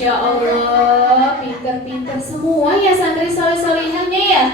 Masya Allah, pinter-pinter semua ya santri soleh-solehahnya ya.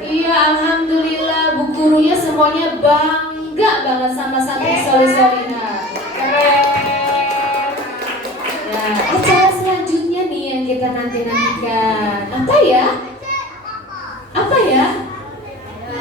Iya, alhamdulillah bu gurunya semuanya bangga banget sama santri soleh-solehah. Keren. Nah, acara selanjutnya nih yang kita nanti-nantikan apa ya? Apa ya?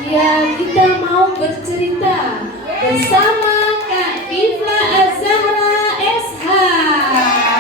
Ya, kita mau bercerita bersama Kak Difla Az-Zahra SH.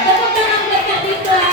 Tepuk tangan buat Kak Difla.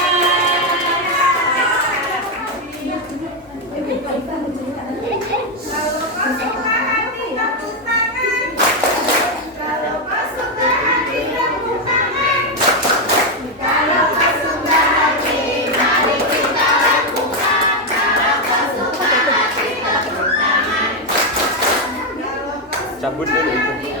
Cabut dulu itu.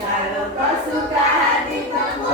Kalau kau suka hati kamu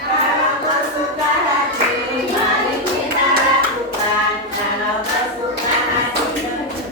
kalau kau suka hati mari kita lakukan. Kalau kau suka hati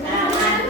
tangan.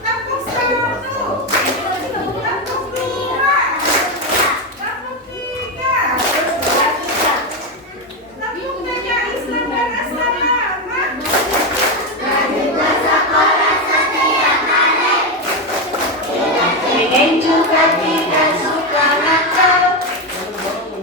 Kampung satu, kampung dua, kampung tiga, kampung tiga Islam dan Asrama. Ingin juga tidak suka nakal,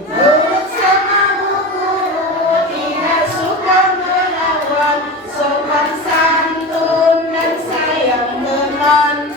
nurut sama guru, tidak suka melawan, sopan santun dan sayang teman.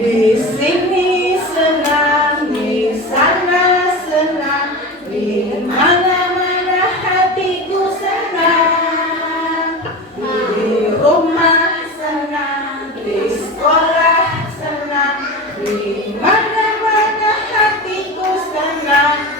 Di sini senang, di sana senang, di mana-mana hatiku senang. Di rumah senang, di sekolah senang, di mana-mana hatiku senang.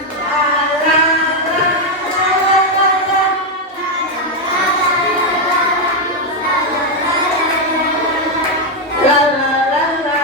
La la la la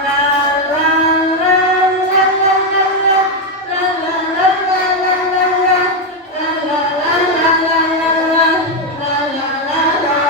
la la. La la la la la la la la la. La la la la la la la. La la la la la la la.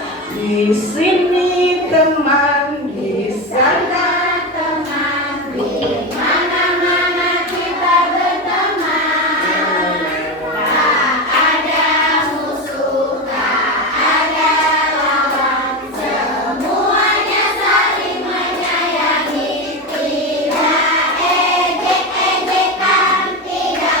Di sini teman, di sana teman, di mana-mana kita berteman. Tak ada musuh, tak ada lawan, semuanya saling menyayangi. Tidak ejek-ejekan, tidak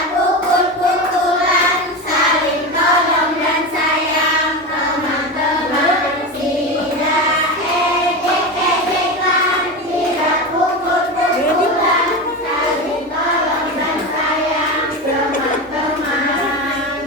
pukul-pukulan, saling tolong dan sayang teman-teman. Tidak ejek-ejekan, tidak pukul-pukulan, saling tolong dan sayang teman-teman.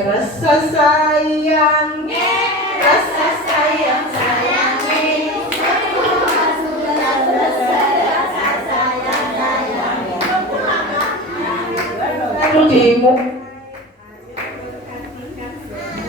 Rasa sayang, rasa sayang sayangi, semua sudah selesai rasa sayang sayangi.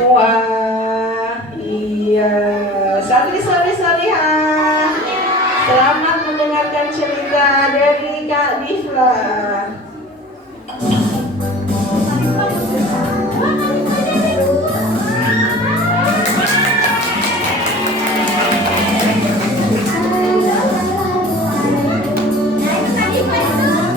Wah, iya. Santri soleh-solehah, selamat mendengarkan cerita dari Kak Difla.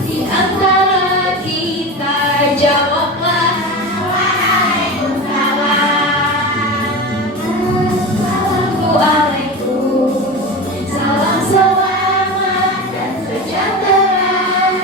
Di antara kita jawablah Assalamualaikum. Salam selamat dan sejahtera,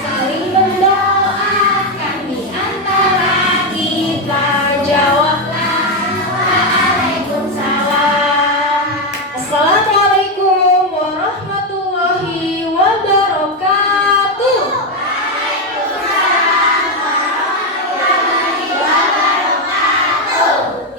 saling mendoakan di antara kita. Jawablah Waalaikumsalam. Assalamualaikum warahmatullahi wabarakatuh.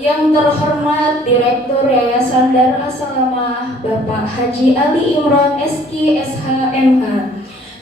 Yang terhormat Direktur Yayasan Darul Salamah Bapak Haji Ali Imron SQ SHMH.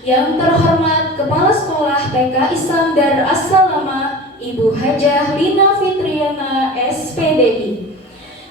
Yang terhormat Kepala Sekolah TK Islam Darul Salamah Ibu Hajah Lina Fitriana SPDI.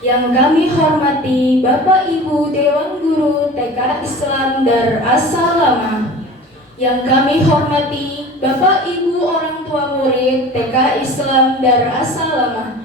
Yang kami hormati Bapak Ibu Dewan Guru TK Islam Darul Salamah. Yang kami hormati Bapak Ibu orang tua murid TK Islam Darul Salamah.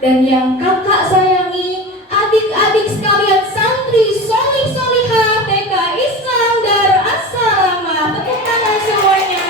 Dan yang kakak sayangi, adik-adik sekalian santri solih solihah TK Islam Dar As-Salamah. Tepuk tangan semuanya.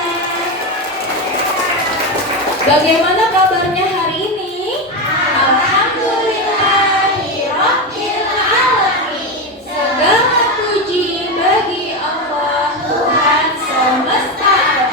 Bagaimana kabarnya hari ini? Alhamdulillahirabbil alamin. Segala puji bagi Allah Tuhan semesta alam.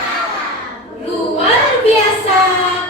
Luar biasa,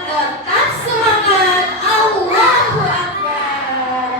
tetap semangat. Allahu Akbar.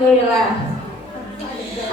Alhamdulillah.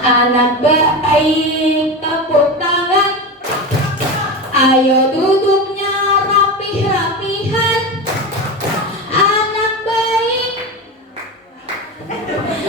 Anak baik, tepuk tangan. Ayo duduknya rapih-rapihan.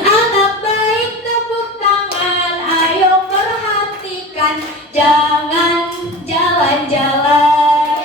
Anak baik, tepuk tangan. Ayo perhatikan, jangan jalan-jalan.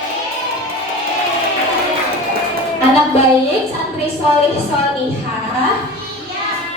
Anak baik, santri solih solihah,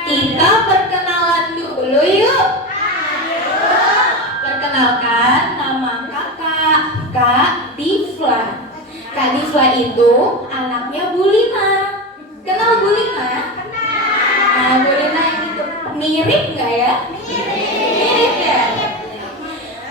kita perkenalan dulu yuk. Perkenalkan, nama kakak, Kak Difla. Kak Difla itu anaknya Bu Lina. Kenal Bu Lina? Nah, Bu Lina yang itu mirip nggak ya? Mirip ya.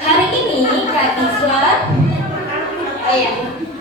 Hari ini Kak Difla,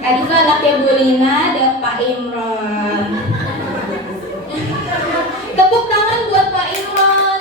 Kak Difla anaknya Bu Lina dan Pak Imron. Tepuk tangan buat Pak Imron.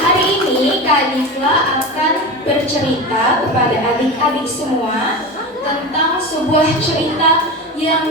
Hari ini Kak Difla akan bercerita kepada adik-adik semua tentang sebuah cerita yang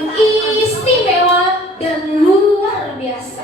istimewa dan luar biasa.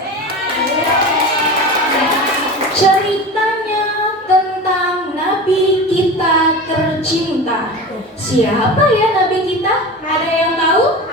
Ceritanya tentang Nabi kita tercinta. Siapa ya Nabi kita? Ada yang tahu?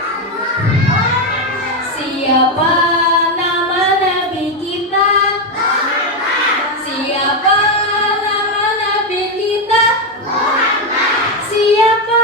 Siapa nama Nabi kita? Siapa nama Nabi kita? Siapa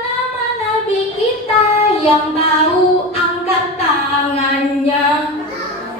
nama Nabi kita? Yang tahu angkat tangannya.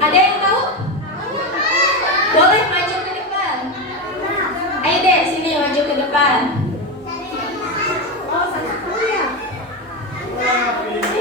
Ada yang tahu? Boleh maju ke depan. Ayo deh sini maju ke depan.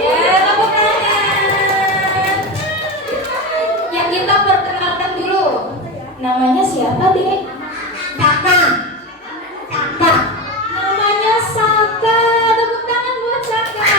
Ya, tepuk tangan. Ya, kita perkenalkan dulu. Namanya siapa, Dek? Saka. Namanya Saka. Tepuk tangan buat Saka.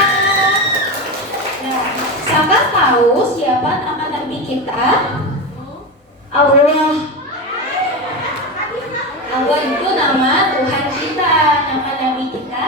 Nah, Saka tahu siapa nama Nabi kita? Allah. Allah itu nama Tuhan kita. Nama Nabi kita?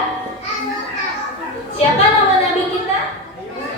Siapa nama Nabi kita?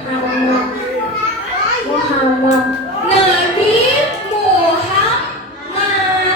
Muhammad. Nabi Muhammad.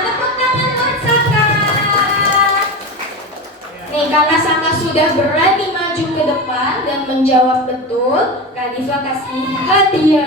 Tepuk tangan buat Saka. Nih, karena Saka sudah berani maju ke depan dan menjawab betul, Kak Difla kasih hadiah.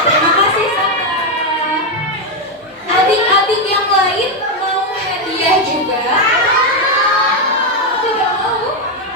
Terima kasih Saka. Adik-adik yang lain mau hadiah juga? Tidak mau?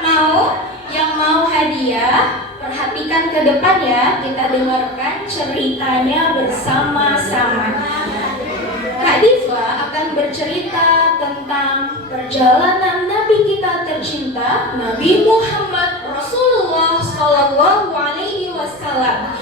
Mau? Yang mau hadiah, perhatikan ke depan ya. Kita dengarkan ceritanya bersama-sama. Kak Difla akan bercerita tentang perjalanan Nabi kita tercinta, Nabi Muhammad Rasulullah Sallallahu Alaihi Wasallam,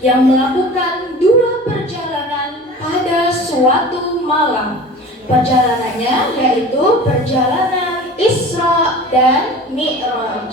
yang melakukan 2 perjalanan pada suatu malam. Perjalanannya yaitu perjalanan Isra dan Mi'raj.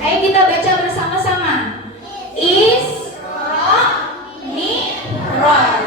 Ayo kita baca bersama-sama. Isra Mi'raj.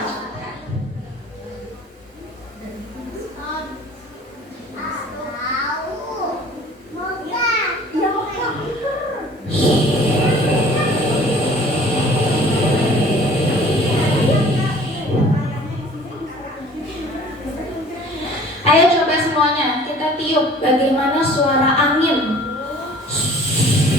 Ayo coba semuanya, kita tiup bagaimana suara angin.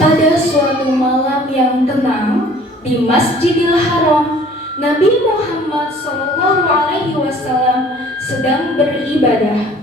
Pada suatu malam yang tenang di Masjidil Haram, Nabi Muhammad SAW sedang beribadah.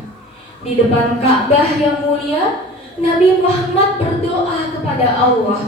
Di depan Ka'bah yang mulia, Nabi Muhammad berdoa kepada Allah.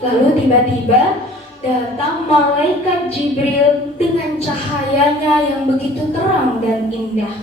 Lalu tiba-tiba datang malaikat Jibril dengan cahayanya yang begitu terang dan indah.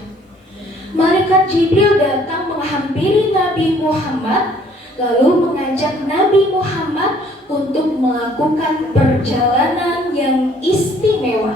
Malaikat Jibril datang menghampiri Nabi Muhammad, lalu mengajak Nabi Muhammad untuk melakukan perjalanan yang istimewa.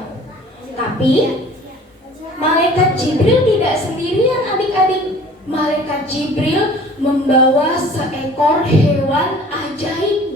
Tapi malaikat Jibril tidak sendirian adik-adik. Malaikat Jibril membawa seekor hewan ajaib.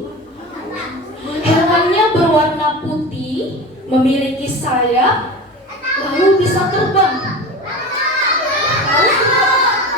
Hewannya berwarna putih, memiliki sayap, lalu bisa terbang.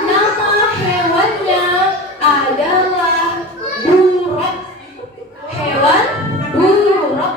Nama hewannya adalah buruk. Hewan buruk.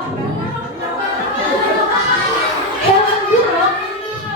Hewan buruk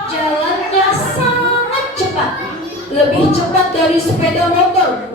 jalannya sangat cepat, lebih cepat dari sepeda motor.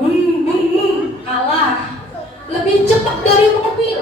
Kalah. Lebih cepat dari mobil,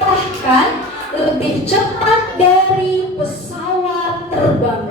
bahkan lebih cepat dari pesawat terbang.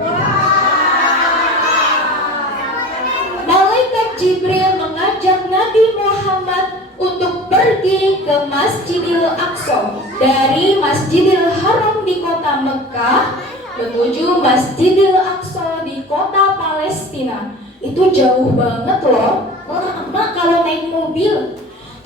Malaikat Jibril mengajak Nabi Muhammad untuk pergi ke Masjidil Aqsa. Dari Masjidil Haram di kota Mekah menuju Masjidil Aqsa di kota Palestina. Itu jauh banget loh, lama kalau naik mobil.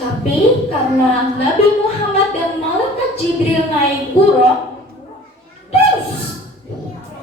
Tapi karena Nabi Muhammad dan malaikat Jibril naik buruk,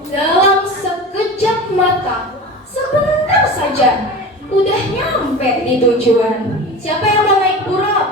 dalam sekejap mata, sebentar saja, udah nyampe di tujuan. Siapa yang mau naik buruk?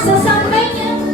Sesampainya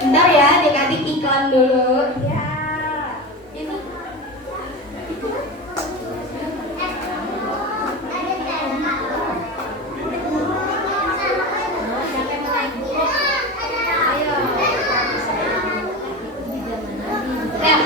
bentar ya, adik-adik iklan dulu. Ini. Nah,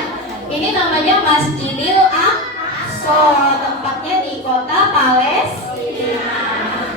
ini namanya Masjidil Aqsa, tempatnya di kota Palestina.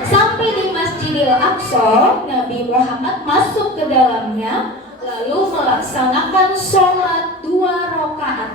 Sampai di Masjidil Aqsa, Nabi Muhammad masuk ke dalamnya, lalu melaksanakan sholat 2 rakaat.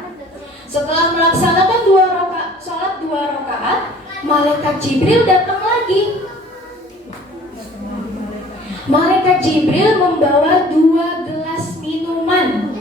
Setelah melaksanakan sholat 2 rakaat, malaikat Jibril datang lagi. Malaikat Jibril membawa 2 gelas minuman.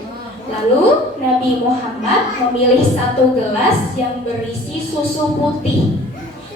Lalu Nabi Muhammad memilih 1 gelas yang berisi susu putih.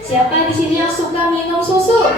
Siapa di sini yang suka minum susu?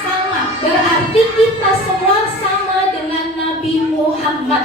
Sama, berarti kita semua sama dengan Nabi Muhammad.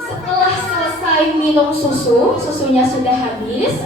Setelah selesai minum susu, susunya sudah habis,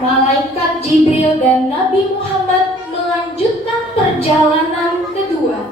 malaikat Jibril dan Nabi Muhammad melanjutkan perjalanan kedua.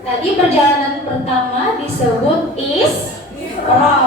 Tadi perjalanan pertama disebut Isra.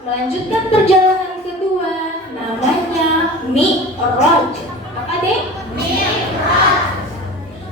Melanjutkan perjalanan kedua namanya Mi'raj. Apa deh? Mi'raj.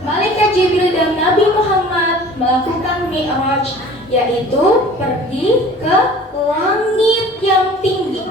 Malaikat Jibril dan Nabi Muhammad melakukan Mi'raj, yaitu pergi ke langit yang tinggi.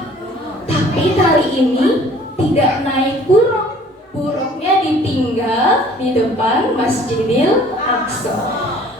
Tapi kali ini tidak naik buruk. Buruknya ditinggal di depan Masjidil Aqsa.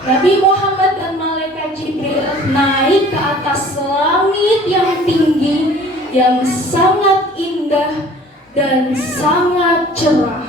Nabi Muhammad dan malaikat Jibril naik ke atas langit yang tinggi, yang sangat indah dan sangat cerah.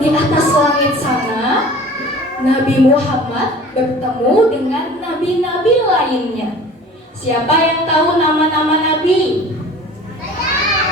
Di atas langit sana, Nabi Muhammad bertemu dengan nabi-nabi lainnya. Siapa yang tahu nama-nama nabi?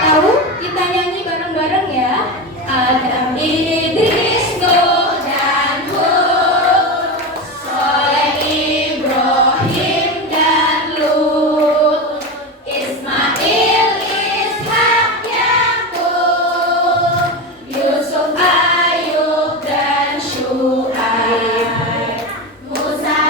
Tahu? Kita nyanyi bareng-bareng ya. Adam, Idris, Nuh, dan Hud, Soleh, Ibrahim, dan Lut, Ismail, Ishak, Yakub, Yusuf, Ayub, dan Syuaib, Musa,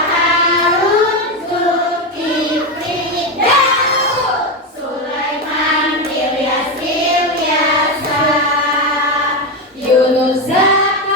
Harun, Zulkifli, Daud, Sulaiman, Ilyas, Yunus, Zakaria,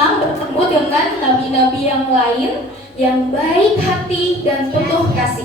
senang bertemu dengan nabi-nabi yang lain yang baik hati dan penuh kasih.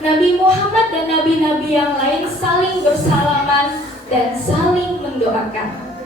Nabi Muhammad dan nabi-nabi yang lain saling bersalaman dan saling mendoakan.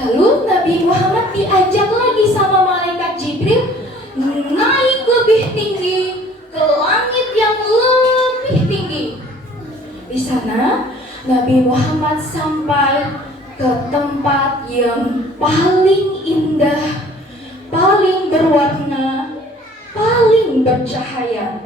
Lalu Nabi Muhammad diajak lagi sama malaikat Jibril naik lebih tinggi ke langit yang lebih tinggi. Di sana Nabi Muhammad sampai ke tempat yang paling indah, paling berwarna, paling bercahaya.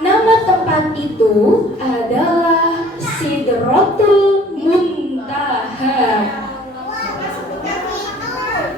Nama tempat itu adalah Sidratul Muntaha.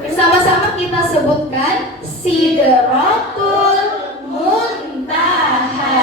Sama-sama kita sebutkan Sidratul Muntaha.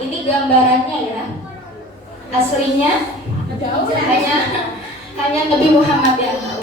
Ini gambarannya ya. Aslinya hanya Nabi Muhammad yang tahu.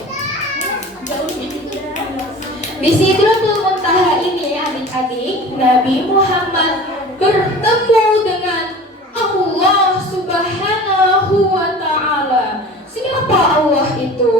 Di Sidratul Muntaha ini adik-adik, Nabi Muhammad bertemu dengan Allah Subhanahu wa Ta'ala. Siapa Allah itu?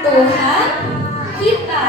Tuhan kita.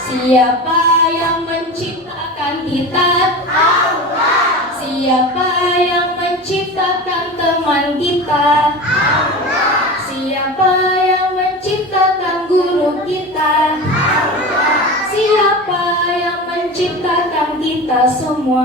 Siapa yang menciptakan kita? Allah. Siapa yang menciptakan teman kita? Allah. Siapa yang menciptakan guru kita? Allah. Siapa yang menciptakan kita semua?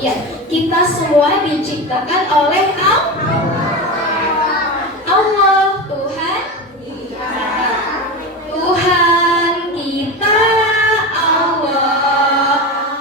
Ya, kita semua diciptakan oleh Allah, Tuhan kita,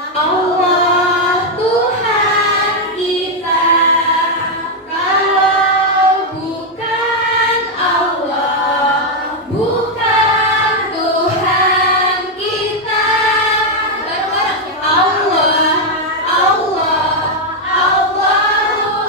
Allah Tuhan kita. Kalau bukan Allah, bukan Tuhan kita. Bareng-bareng, Allah, Allahu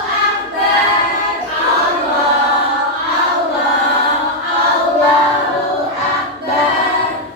Akbar.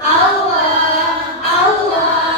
Allahu Akbar.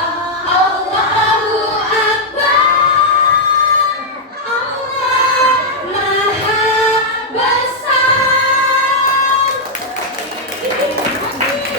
Allahu Akbar. Allah Maha Besar.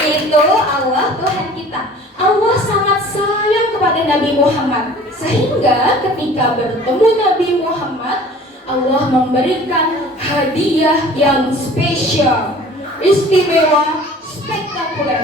Itu Allah Tuhan kita. Allah sangat sayang kepada Nabi Muhammad, sehingga ketika bertemu Nabi Muhammad, Allah memberikan hadiah yang spesial, istimewa, spektakuler.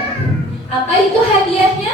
Apa itu hadiahnya?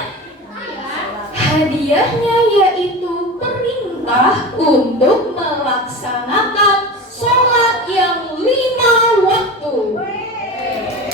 Hadiahnya yaitu perintah untuk melaksanakan sholat yang 5 waktu.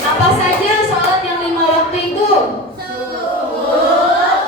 Apa saja sholat yang 5 waktu itu?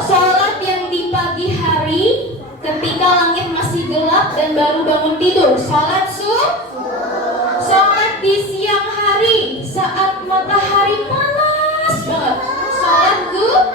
Sholat yang di pagi hari ketika langit masih gelap dan baru bangun tidur, sholat subuh. Sholat di siang hari saat matahari panas banget, sholat duhur.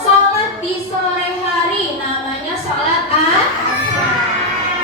Sholat di sore hari namanya sholat asar.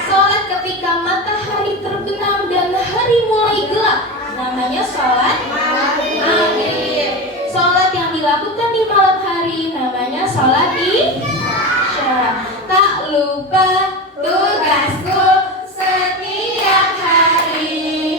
Sholat ketika matahari terbenam dan hari mulai gelap namanya sholat maghrib. Sholat yang dilakukan di malam hari namanya sholat isya. Tak lupa tugasku setiap hari,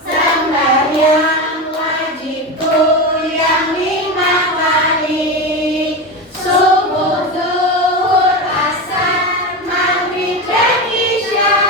sembahyang wajibku yang 5 kali, subuh, zuhur, asar, maghrib, dan isya.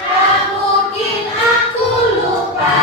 Tak mungkin aku lupa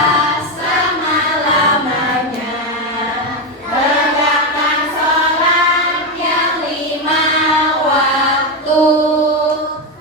selama-lamanya menegakkan sholat yang 5 waktu.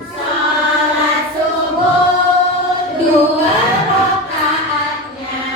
Sholat subuh 2 rakaatnya,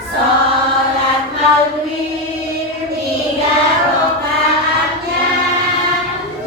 sholat maghrib 3 rakaatnya,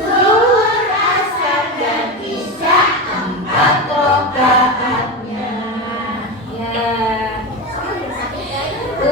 zuhur, asar, dan isya 4 rakaatnya. Ya,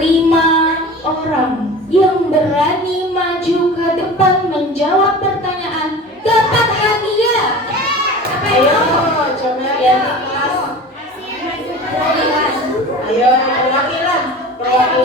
5 orang yang berani maju ke depan menjawab pertanyaan dapat hadiah. Apa itu? Coba Ya. Ayo perwakilan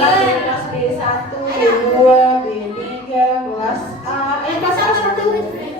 dari kelas B1, B2, B3, kelas A, Kelas 1.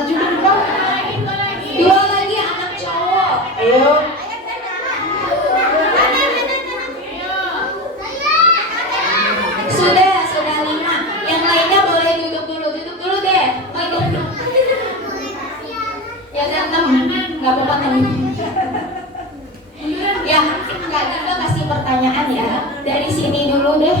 Kak Diva kasih pertanyaan ya. Dari sini dulu deh.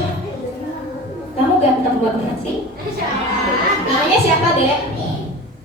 Kamu ganteng banget sih. Namanya siapa, Dek?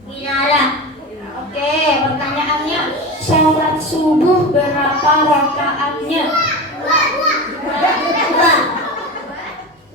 Minara. Oke, pertanyaannya, sholat subuh berapa rakaatnya?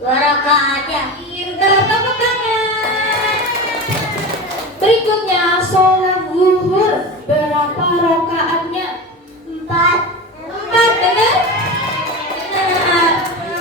Dua rakaatnya. Pintar, tepuk tangan. Berikutnya, sholat zuhur berapa rakaatnya? 4. 4, benar? Benar.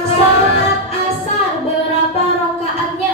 Sholat asar berapa rakaatnya?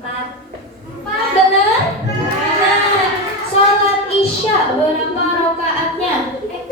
4. 4, benar? Benar. Sholat isya berapa rakaatnya?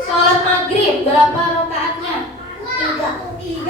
Sholat maghrib berapa rakaatnya? 3,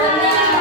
benar.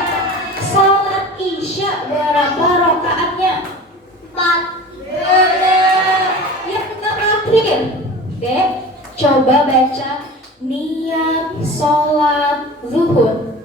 Sholat isya berapa rakaatnya? 4. Benar. Yang terakhir, Dek, coba baca niat sholat zuhur.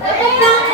Tepuk tangan.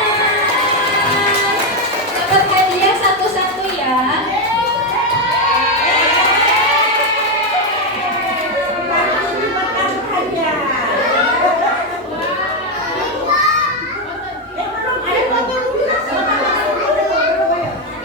Dapat hadiah satu-satu ya.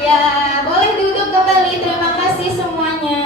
Ya, boleh duduk kembali. Terima kasih semuanya.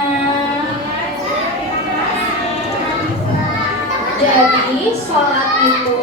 Jadi, sholat itu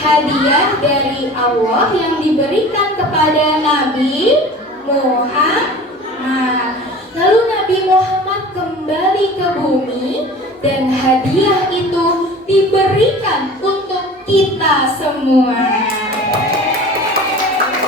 hadiah dari Allah yang diberikan kepada Nabi Muhammad. Lalu Nabi Muhammad kembali ke bumi dan hadiah itu diberikan untuk kita semua.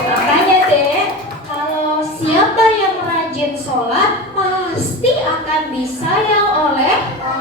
Makanya deh, kalau siapa yang rajin sholat pasti akan disayang oleh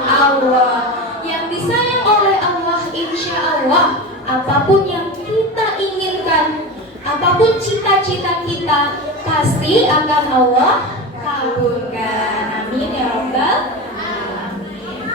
Allah. Yang disayang oleh Allah, insya Allah, apapun yang kita inginkan, apapun cita-cita kita, pasti akan Allah kabulkan. Amin ya Rabbal alamin.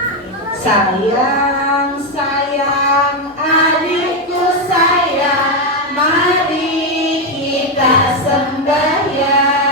Sayang, sayang, adikku sayang, mari kita sembahyang.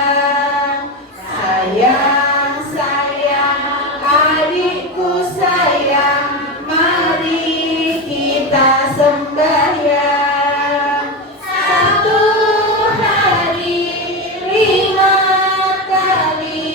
Sayang, sayang, adikku sayang, mari kita sembahyang. Satu hari 5 kali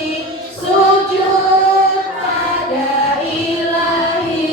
sujud pada ilahi.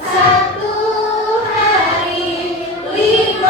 Satu hari 5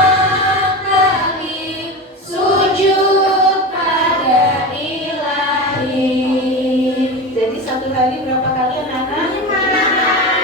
kali sujud pada ilahi. Jadi satu hari berapa kali anak-anak?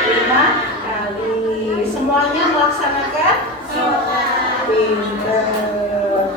5 kali. Semuanya melaksanakan sholat. Pinter.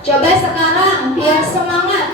Coba sekarang biar semangat,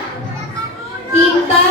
kita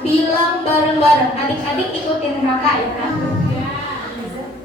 bilang bareng-bareng. Adik-adik ikutin kakak ya.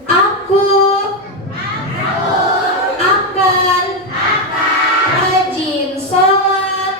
Aku akan rajin sholat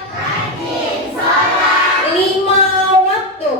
5 waktu.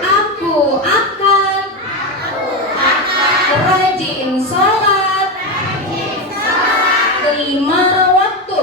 Aku akan rajin sholat 5 waktu.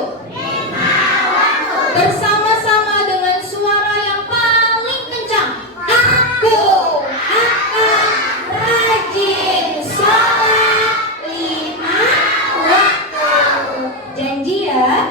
Bersama-sama dengan suara yang paling kencang. Aku akan rajin sholat 5 waktu. Janji ya?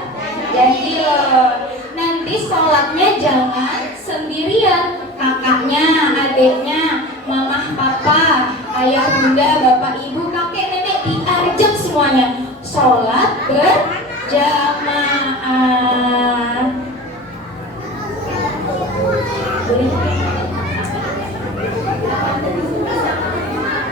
Janji loh. Nanti sholatnya jangan sendirian. Kakaknya, adiknya, mama, papa, ayah, bunda, bapak, ibu, kakek, nenek diajak semuanya sholat berjamaah.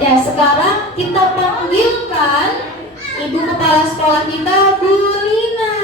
Ya, sekarang kita panggilkan ibu kepala sekolah kita, Bu Lina.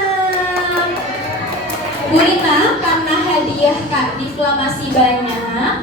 Bu Lina, karena hadiah Kak Diva masih banyak,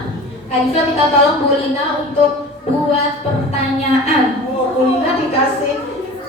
Kak Diva minta tolong Bu Lina untuk buat pertanyaan. Oh, Bu Lina dikasih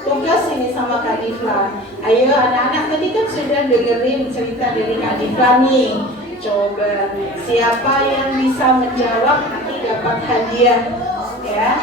tugas ini sama Kak Difla. Ayo anak-anak, tadi kan sudah dengerin cerita dari Kak Difla nih. Coba siapa yang bisa menjawab nanti dapat hadiah, ya.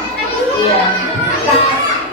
Iya.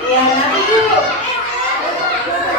Ya, nanti dulu.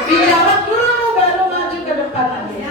Dijawab dulu baru maju ke depan nanti.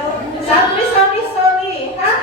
Sorry, hah?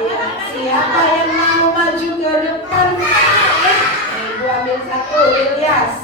Ya, siapa yang mau maju ke depan? Ibu ambil satu, Ilyas.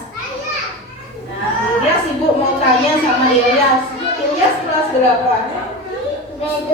Nah, Ilyas ibu mau tanya sama Ilyas. Ilyas kelas berapa? B2.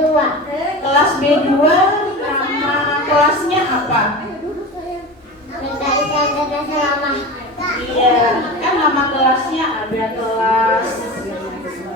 Kelas B2, nama kelasnya apa? Minta Islam dan Asrama. Iya, kan nama kelasnya ada kelas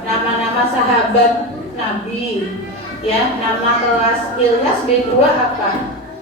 nama-nama sahabat Nabi. Ya, nama kelas Ilyas B2 apa?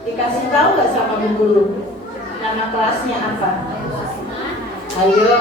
Dikasih tahu nggak sama Bu Guru? Nama kelasnya apa? Ayo.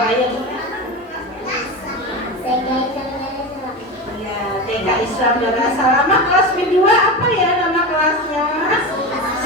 TK Islam dan Asrama. Ya, TK Islam Darul Salamah kelas B2 apa ya nama kelasnya?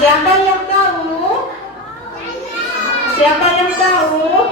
Siapa yang tahu? Siapa yang tahu?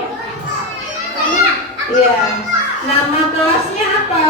Iya. Nama kelasnya apa?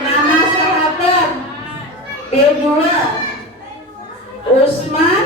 Nama sahabat B2 Utsman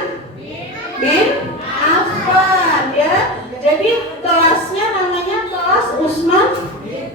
bin Affan, ya. Jadi kelasnya namanya kelas Utsman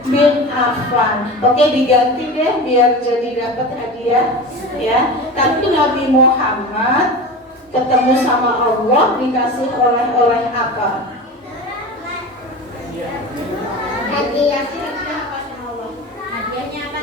bin Affan. Oke, diganti deh biar jadi dapat hadiah, ya. Tapi Nabi Muhammad ketemu sama Allah dikasih oleh-oleh apa? Hadiah.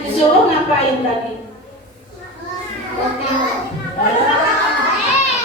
Disuruh ngapain tadi?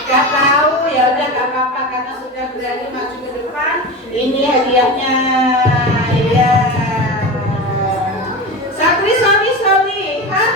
Gak tahu, ya udah gak apa-apa karena sudah berani maju ke depan. Ini hadiahnya, ya. Sorry, hah?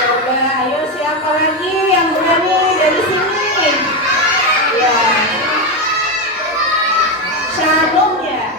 Coba, ayo siapa lagi yang berani dari sini? Ya. Shalom ya.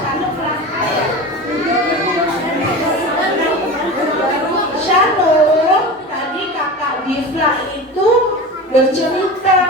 Shalom kelas A ya. Shalom, tadi kakak Difla itu bercerita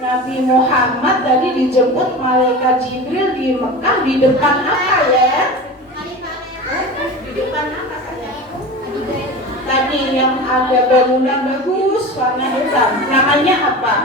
Nabi Muhammad tadi dijemput malaikat Jibril di Mekah di depan apa ya? Di depan apa saja? Tadi yang ada bangunan bagus warna hitam. Namanya apa?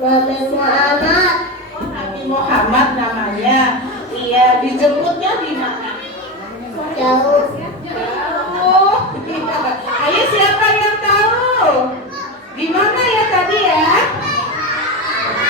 Nabi Muhammad. Oh, Nabi Muhammad namanya. Iya, dijemputnya di mana? Jauh. Oh, ayo siapa yang tahu? Di mana ya tadi ya?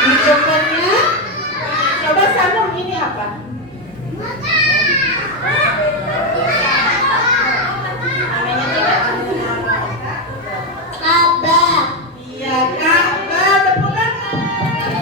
Dijemputnya? Coba Sanum ini apa? Namanya coba? Ka'bah. Iya, Ka'bah. Tepuk tangan.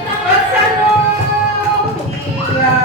Buat Sanum. Iya.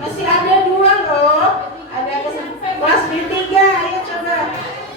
Masih ada dua loh. Ada kelas B3. Ayo coba.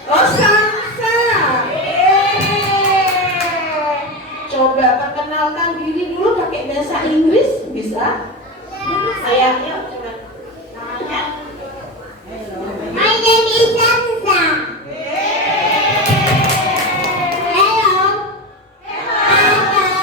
Oh, Sansa. Coba perkenalkan diri dulu pakai bahasa Inggris, bisa? Sayangnya coba. Namanya? My name is Sansa. Hello.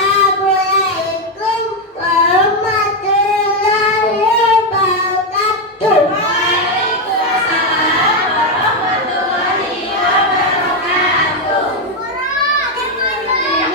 Assalamualaikum warahmatullahi wabarakatuh.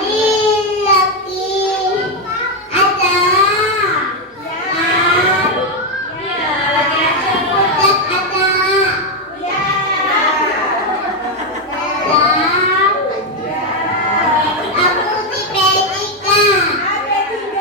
Ini lagi ada. Aku di Belgika.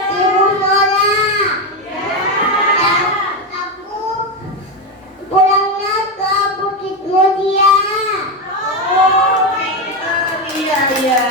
Ibu Nora. Dan aku pulangnya ke Bukit Mulia. Iya.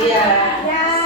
Iya.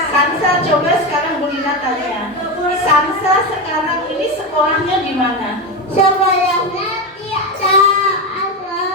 Sansa, coba sekarang Bu Lina tanya. Sansa sekarang ini sekolahnya di mana? Sekolahnya di asrama.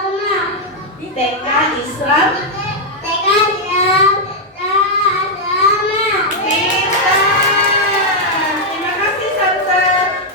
TK Islam. TK Islam asrama. Pintar. Terima kasih Sansa.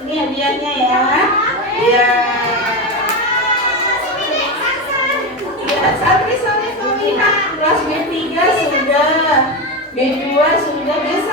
Ini hadiahnya ya. Iya. Iya, sorry. Kelas B3 sudah, B2 sudah, B1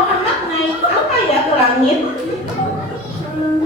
Muhammad naik apa ya ke langit?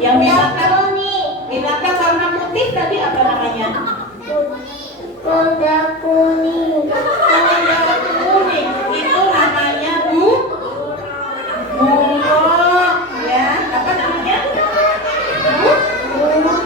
Yang binatang warna putih tadi apa namanya? Kuda kuning. Kuda kuning. Itu namanya burung. Ya, apa namanya? Burung.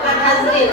Dan Azril.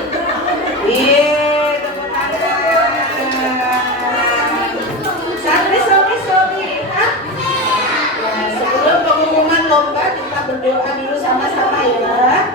Iya, tepuk tangan. Sorry. Hah? Ya, sebelum pengumuman lomba kita berdoa dulu sama-sama ya.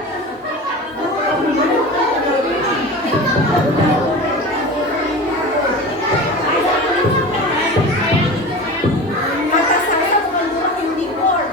Mata saya bukan burung unicorn.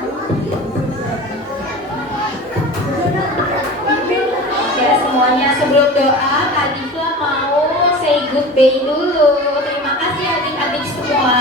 Ya semuanya, sebelum doa Kak Difla mau say goodbye dulu. Terima kasih adik-adik semua.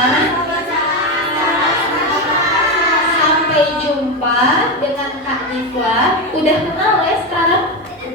Sampai jumpa dengan Kak Difla. Udah kenal ya sekarang?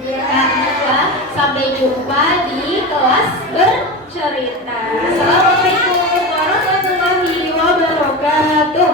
Kak Difla. Sampai jumpa di kelas bercerita. Assalamualaikum warahmatullahi wabarakatuh.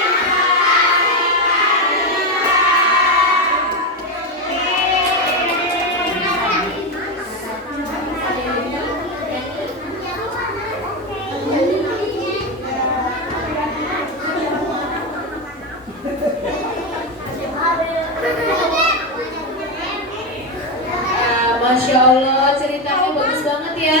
Masya Allah, ceritanya bagus banget ya.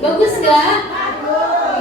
Bagus gak?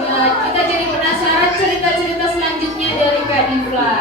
Ya, kita jadi penasaran cerita-cerita selanjutnya dari Kak Difla.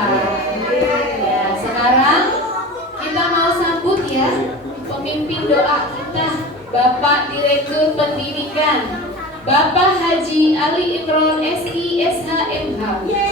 Ya, sekarang kita mau sambut ya pemimpin doa kita, Bapak Direktur Pendidikan, Bapak Haji Ali Imron SI SHMH.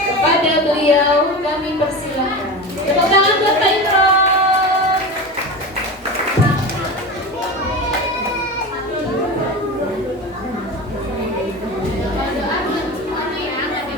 Kepada beliau kami persilakan. Tepuk tangan buat Pak Imron.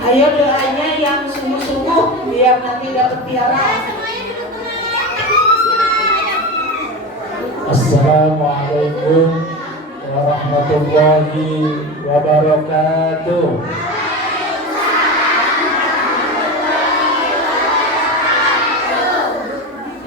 Ayo doanya yang sungguh-sungguh biar nanti dapat piala. Assalamualaikum warahmatullahi wabarakatuh.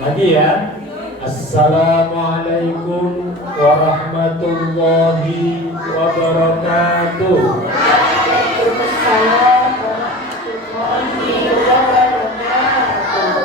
Lagi ya. Assalamualaikum warahmatullahi wabarakatuh. Waalaikumsalam warahmatullahi wabarakatuh.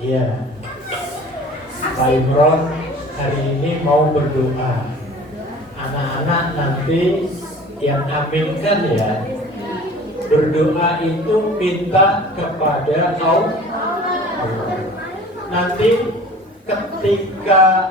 Iya. Pak Imron hari ini mau berdoa. Anak-anak nanti yang aminkan ya. Berdoa itu minta kepada Allah. Nanti ketika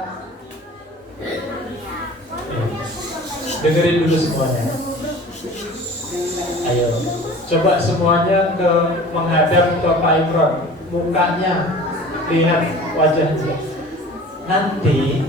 dengerin dulu semuanya. Ayo, coba semuanya menghadap ke Pak Imron. Mukanya, lihat wajahnya. Nanti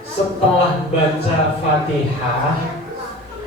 setelah baca Fatihah,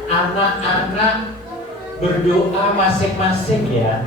anak-anak berdoa masing-masing ya.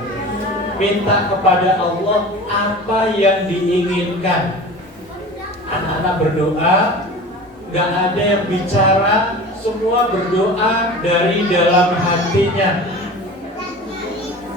Minta kepada Allah apa yang diinginkan. Anak-anak berdoa, gak ada yang bicara, semua berdoa dari dalam hatinya.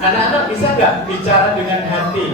Anak-anak bisa gak bicara dengan hati?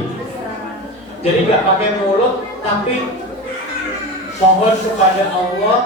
Jadi gak pakai mulut, tapi mohon kepada Allah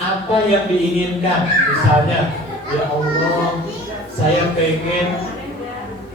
apa yang diinginkan. Misalnya, ya Allah, saya pengen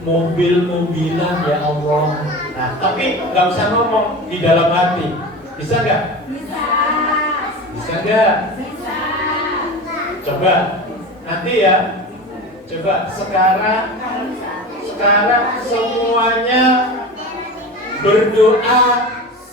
mobil-mobilan ya Allah. Nah, tapi gak usah ngomong di dalam hati. Bisa gak? Bisa gak? Coba nanti ya. Coba sekarang semuanya berdoa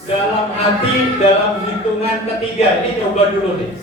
dalam hati dalam hitungan ketiga. Ini coba dulu nih.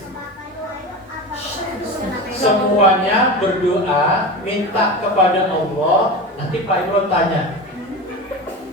Semuanya berdoa minta kepada Allah. Nanti Pak Imron tanya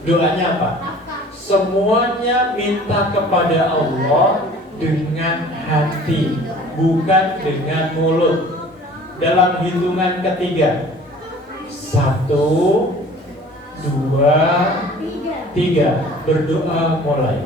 doanya apa? Semuanya minta kepada Allah dengan hati, bukan dengan mulut. Dalam hitungan ketiga. 1, 2, 3. Berdoa mulai.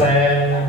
persen.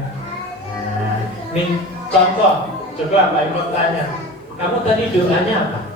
Nah, nih contoh, coba Pak Imron tanya, kamu tadi doanya apa?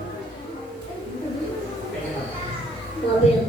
Mobil.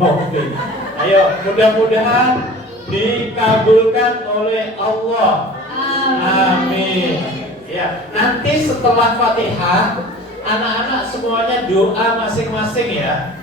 Mobil. Ayo, mudah-mudahan dikabulkan oleh Allah. Amin. Ya, nanti setelah Fatihah, anak-anak semuanya doa masing-masing ya.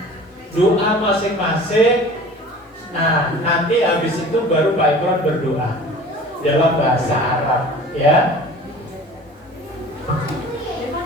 Doa masing-masing. Nah, nanti habis itu baru Pak Imron berdoa dalam bahasa Arab ya.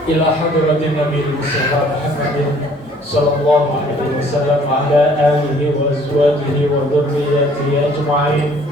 Ila hadratin Nabi Mustafa Muhammadin sallallahu alaihi wasallam wa ala alihi wa azwajihi wa dhurriyyatihi ajma'in.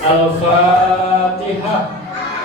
Al-Fatihah.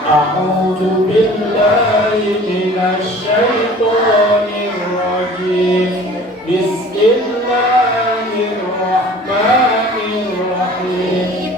A'udzu billahi minasy syaithanir rajim. Bismillahirrahmanirrahim.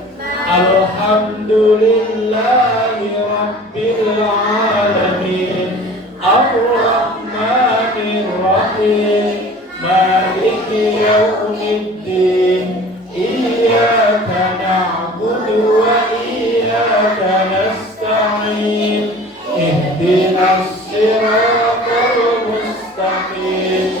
Alhamdulillahi rabbil alamin. Ar-Rahmanir Rahim. Maliki yaumiddin. Iyyaka na'budu wa iyyaka nasta'in. Ihdinas siratal mustaqim.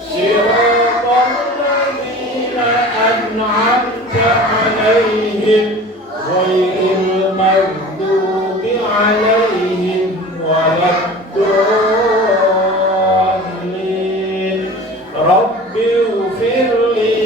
Siratal ladzina an'amta 'alaihim ghairil maghdubi 'alaihim waladdallin. Rabbighfirli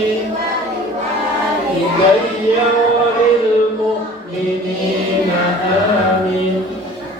ilayya walil mu'minina amin.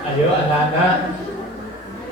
Ayo anak-anak,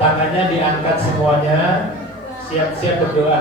tangannya diangkat semuanya, siap-siap berdoa.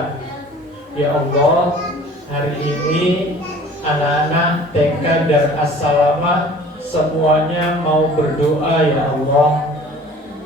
Ya Allah, hari ini anak-anak TK dan As-Salama semuanya mau berdoa ya Allah.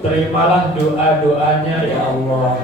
Terimalah doa-doanya ya Allah.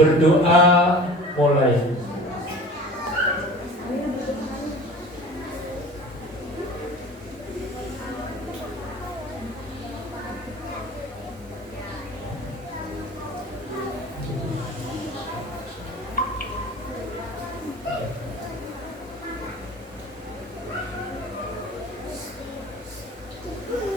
Berdoa mulai.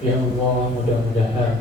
Ya Allah, mudah-mudahan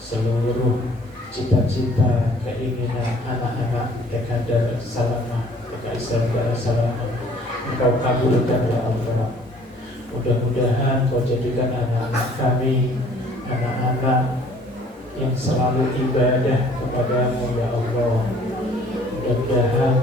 seluruh cita-cita, keinginan anak-anak TK Darus Salamah, TK Islam Darus Salamah, Engkau kabulkan ya Allah. Mudah-mudahan Kau jadikan anak-anak kami anak-anak yang selalu ibadah kepadamu ya Allah. Mudah-mudahan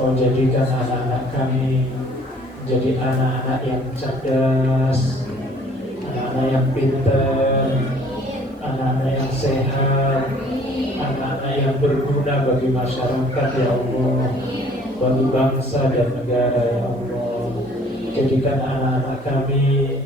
Kau jadikan anak-anak kami jadi anak-anak yang cerdas, anak-anak yang pintar, anak-anak yang sehat, anak-anak yang berguna bagi masyarakat ya Allah, bagi bangsa dan negara ya Allah. Jadikan anak-anak kami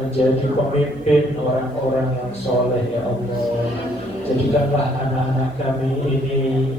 menjadi pemimpin orang-orang yang soleh ya Allah. Jadikanlah anak-anak kami ini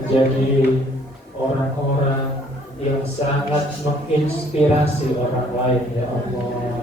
menjadi orang-orang yang sangat menginspirasi orang lain ya Allah.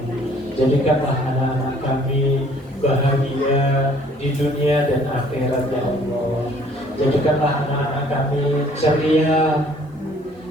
Jadikanlah anak-anak kami bahagia di dunia dan akhirat ya Allah. Jadikanlah anak-anak kami ceria,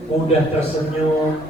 mudah tersenyum,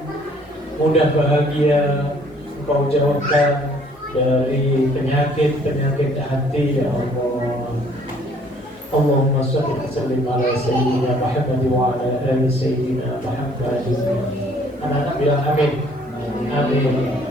mudah bahagia. Engkau jauhkan dari penyakit-penyakit hati ya Allah. Allahumma shalli wa sallim ala sayyidina Muhammad wa ala ali sayyidina Muhammad. Anak-anak bilang amin. Amin.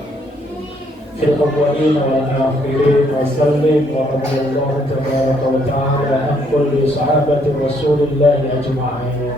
Fil awwalin wal akhirin wa sallim wa radiyallahu tabaraka wa ta'ala an kulli sahabati Rasulillah ajma'in.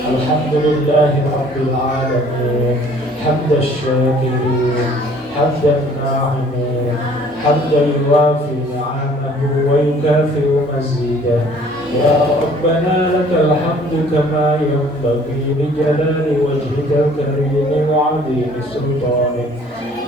Alhamdulillahi rabbil alamin. Hamdan syakirin, hamdan na'imin, hamdan yuwafi ni'amahu wa yukafi'u mazidah. Ya Rabbana lakal hamdu kama yanbaghi li jalali wajhika al-karim wa 'azimi sultanik.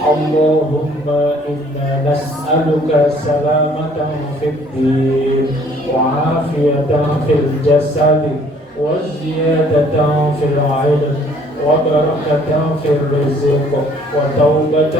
Allahumma inna nas'aluka salamatan fid din wa 'afiyatan fil jasad wa ziyadatan fil 'ilm وبركة في الرزق وتوبة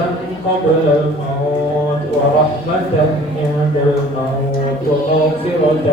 قبل الموت ورحمة عند الموت ومغفرة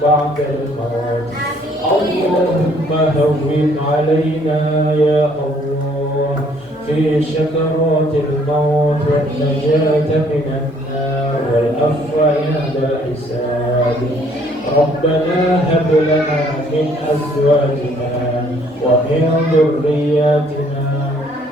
بعد الموت. اللهم هون علينا يا الله في شكرات الموت والنجاة من النار والعفو عند الحساب. ربنا هب لنا من أزواجنا ومن ذرياتنا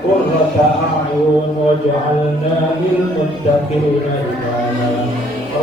قرة أعين واجعلنا للمتقين إماما.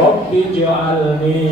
رب اجعلني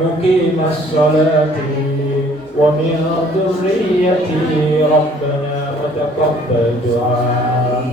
مقيم الصلاة ومن ذريتي ربنا وتقبل دعاء.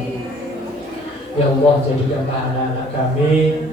Ya Allah, jadikanlah anak-anak kami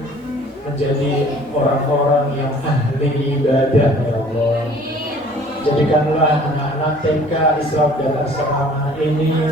menjadi orang-orang yang ahli ibadah, ya Allah. Jadikanlah anak-anak TK Islam dan Asrama ini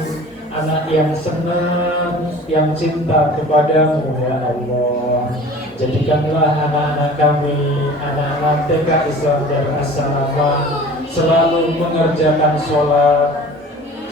anak yang senang, yang cinta kepadamu, ya Allah. Jadikanlah anak-anak kami, anak-anak TK Islam dan Asrama selalu mengerjakan sholat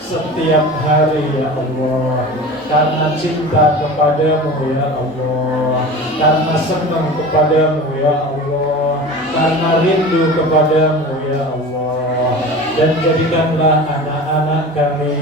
setiap hari, ya Allah, karena cinta kepadamu, ya Allah, karena senang kepadamu, ya Allah, karena rindu kepadamu, ya Allah. Dan jadikanlah anak-anak kami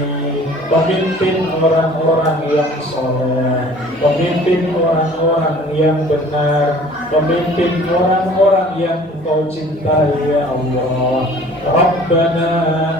pemimpin orang-orang yang soleh, pemimpin orang-orang yang benar, pemimpin orang-orang yang Engkau cintai, ya Allah. Rabbana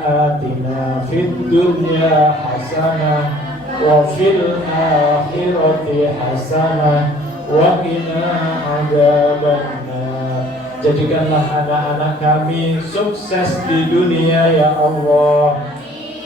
atina fid dunya hasanah wa fil akhirati hasanah wa qina adzabannar. Jadikanlah anak-anak kami sukses di dunia, ya Allah,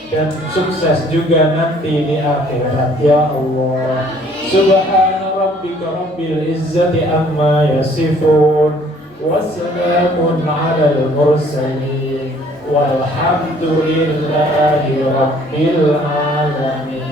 dan sukses juga nanti di akhirat, ya Allah. Subhana rabbika rabbil izzati amma yasifun wa salamun alal mursalin walhamdulillahi rabbil alamin.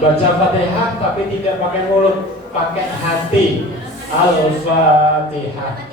Baca Fatihah tapi tidak pakai mulut, pakai hati. Al-Fatihah.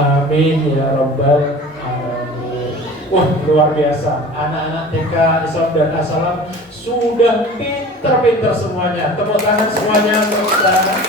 Amin ya rabbal alamin. Wah, luar biasa. Anak-anak TK Islam dan Assalam sudah pinter-pinter semuanya. Tepuk tangan semuanya, tepuk tangan.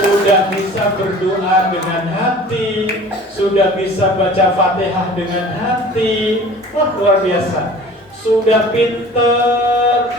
Sudah bisa berdoa dengan hati, sudah bisa baca Fatihah dengan hati. Wah, luar biasa. Sudah pinter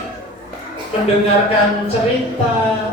mendengarkan cerita.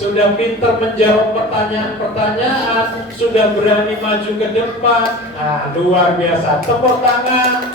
Sudah pintar menjawab pertanyaan-pertanyaan, sudah berani maju ke depan. Nah, luar biasa. Tepuk tangan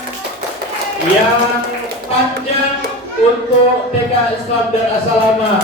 yang panjang untuk TK Islam dan Assalama.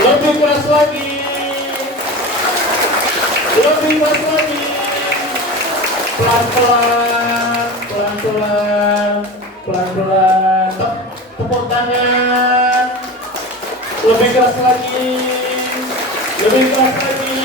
Lebih keras lagi. Lebih keras lagi. Pelan-pelan, pelan-pelan, pelan-pelan. Tepuk tangan. Lebih keras lagi. Lebih keras lagi.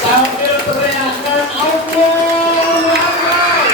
Sambil teriakan Allahu Akbar.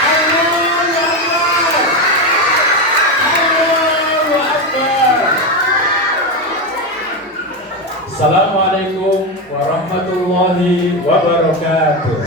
Allahu Akbar. Allahu Akbar. Assalamualaikum warahmatullahi wabarakatuh.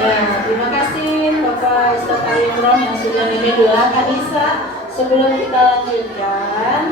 Ya, terima kasih Bapak Ustaz Ali Imron yang sudah menyediakan Kak Isa. Sebelum kita lanjutkan,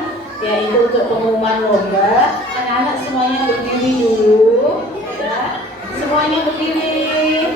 yaitu untuk pengumuman lomba, anak-anak semuanya berdiri dulu, ya. Semuanya berdiri.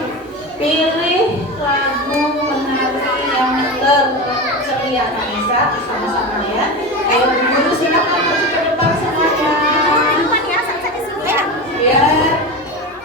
Pilih lagu menari yang terceria, Kak Isa, sama-sama ya. Ayo guru silakan maju ke depan semuanya. Ya.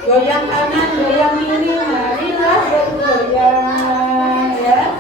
Goyang kanan, goyang kiri, marilah bergoyang, ya,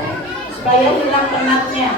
supaya hilang penatnya.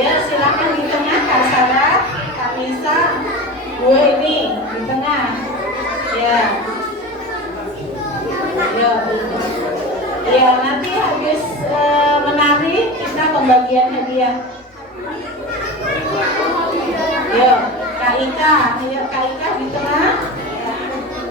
Ya, silakan di tengah, Kak Sarah, Kak Nisa, gue ini di tengah, ya. Ya, nanti habis menari kita pembagian hadiah. Yo, Kak Ika, ayo Kak Ika di tengah.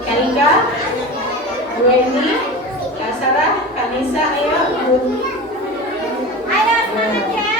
Kak Ika, gue ini, Kak Sarah, Kak Anissa, ayo. Ayo semangat ya.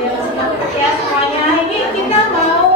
Ya semangat ya semuanya. Ini kita mau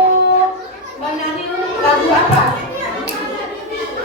menyanyi lagu apa?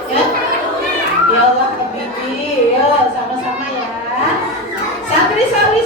Ya? Ya Allah Habibi, ya sama-sama ya. Santri Sawi